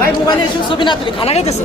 ভাই মোবাইলে ছবি না তুলি খানা খাইতেছে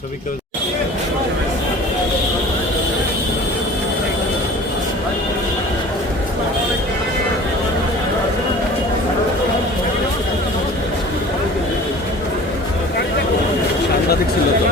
ছবি সাংবাদিক ছিল তো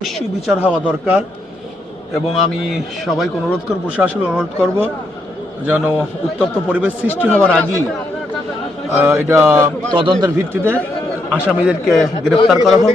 অবশ্যই বিচার হওয়া দরকার এবং আমি সবাইকে অনুরোধ করব, প্রশাসনকে অনুরোধ করব যেন উত্তপ্ত পরিবেশ সৃষ্টি হওয়ার আগেই এটা তদন্তের ভিত্তিতে আসামিদেরকে গ্রেফতার করা হোক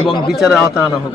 এবং বিচারের আওতায় আনা হোক।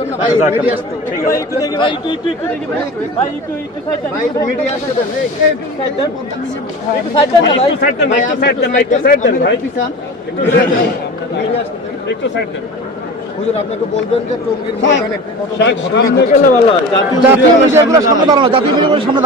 আপনাকে বলবেন যে টঙ্গীর ময়দানে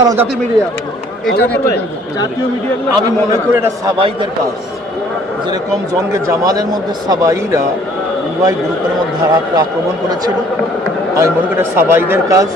জাতীয় মিডিয়া আমি মনে করি এটা সাবাইদের কাজ, যেরকম জঙ্গে জামালের মধ্যে সাবাইরা উভয় গ্রুপের মধ্যে আক্রমণ করেছিল। আমি মনে করি এটা সাবাইদের কাজ,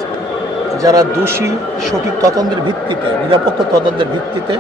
যারা দোষী সঠিক তদন্তের ভিত্তিতে, নিরাপত্তা তদন্তের ভিত্তিতে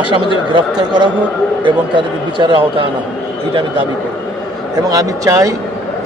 আসামিদের গ্রেফতার করা হোক এবং তাদেরকে বিচারের আওতায় আনা হোক, এটা আমি দাবি করি। এবং আমি চাই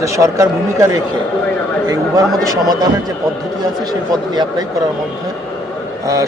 যে সরকার ভূমিকা রেখে এই উভয়ের মধ্যে সমাধানের যে পদ্ধতি আছে সেই পদ্ধতি অ্যাপ্লাই করার মধ্যে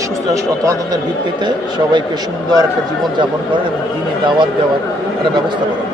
সুস্থ তদন্তের ভিত্তিতে সবাইকে সুন্দর একটা জীবনযাপন করার এবং দিনে দাওয়াত দেওয়ার একটা ব্যবস্থা করা।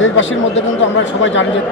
দেশবাসীর মধ্যে কিন্তু আমরা সবাই জানি যে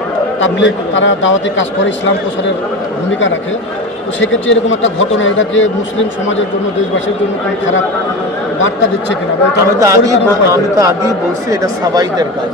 তাবলীগ তারা দাওয়াতি কাজ করে, ইসলাম প্রচারের ভূমিকা রাখে। তো সেক্ষেত্রে এরকম একটা ঘটনা এটাকে মুসলিম সমাজের জন্য, দেশবাসীর জন্য কোনো খারাপ বার্তা দিচ্ছে কিনা? আমি তো আগেই বলছি এটা সাবাইদের কাজ।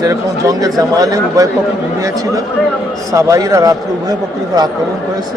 যেরকম জঙ্গে জামালে উভয় পক্ষ ঘুমিয়েছিল, সাবাইরা রাত্রে উভয় পক্ষের উপর আক্রমণ করেছে।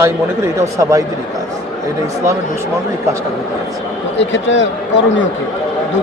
আমি মনে করি এটাও সাবাইদেরই কাজ, এটা ইসলামের দুশ্মনরা এই কাজটা ঘটিয়েছে। এক্ষেত্রে করণীয় কি?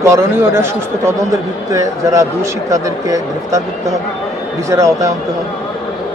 করণীয় এটা সুস্থ তদন্তের ভিত্তিতে যারা দোষী তাদেরকে গ্রেফতার করতে হবে, বিচারের আওতায় আনতে হবে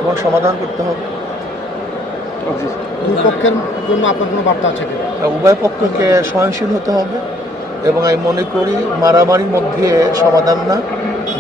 এবং সমাধান করতে হবে। দুই পক্ষের জন্য আপনার কোনো বার্তা আছে কি? উভয় পক্ষকে সহনশীল হতে হবে এবং আমি মনে করি মারামারির মধ্যে সমাধান না,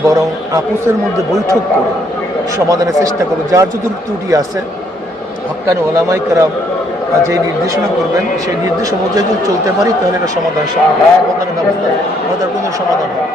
বরং আপোসের মধ্যে বৈঠক করে সমাধানের চেষ্টা করবে। যার যদি ত্রুটি আছে হক্কানি ওলামায়ে কেরাম যে নির্দেশনা করবেন সেই নির্দেশ অনুযায়ী যদি চলতে পারি তাহলে এটা সমাধানের ব্যবস্থা, আমাদের কোনো সমাধান হবে।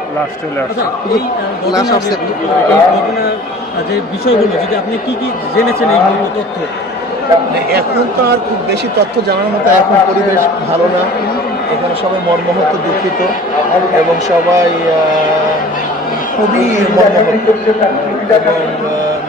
যে বিষয়গুলো যদি আপনি কি জেনেছেন এই তথ্য? এখন তো আর খুব বেশি তথ্য জানার মতো এখন পরিবেশ ভালো না, এখানে সবাই মর্মাহত, দুঃখিত এবং সবাই খুবই মর্মাহত এবং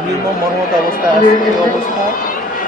নির্মম মর্মাহত অবস্থায় আছে। এই অবস্থা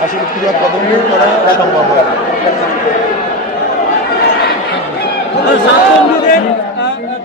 আসলে ক্রিয়া পদক্ষেপ করা সম্ভব হয় না।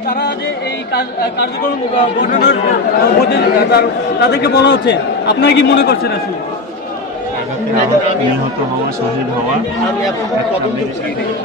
তারা যে এই কার্যক্রম ঘটানোর মধ্যে তাদেরকে বলা হচ্ছে, আপনারা কি মনে করছেন আসলে?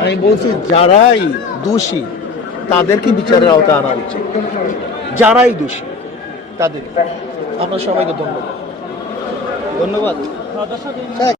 আমি বলছি যারাই দোষী তাদেরকে বিচারের আওতায় আনা উচিত, যারাই দোষী তাদের। আমরা সবাইকে ধন্যবাদ। দর্শক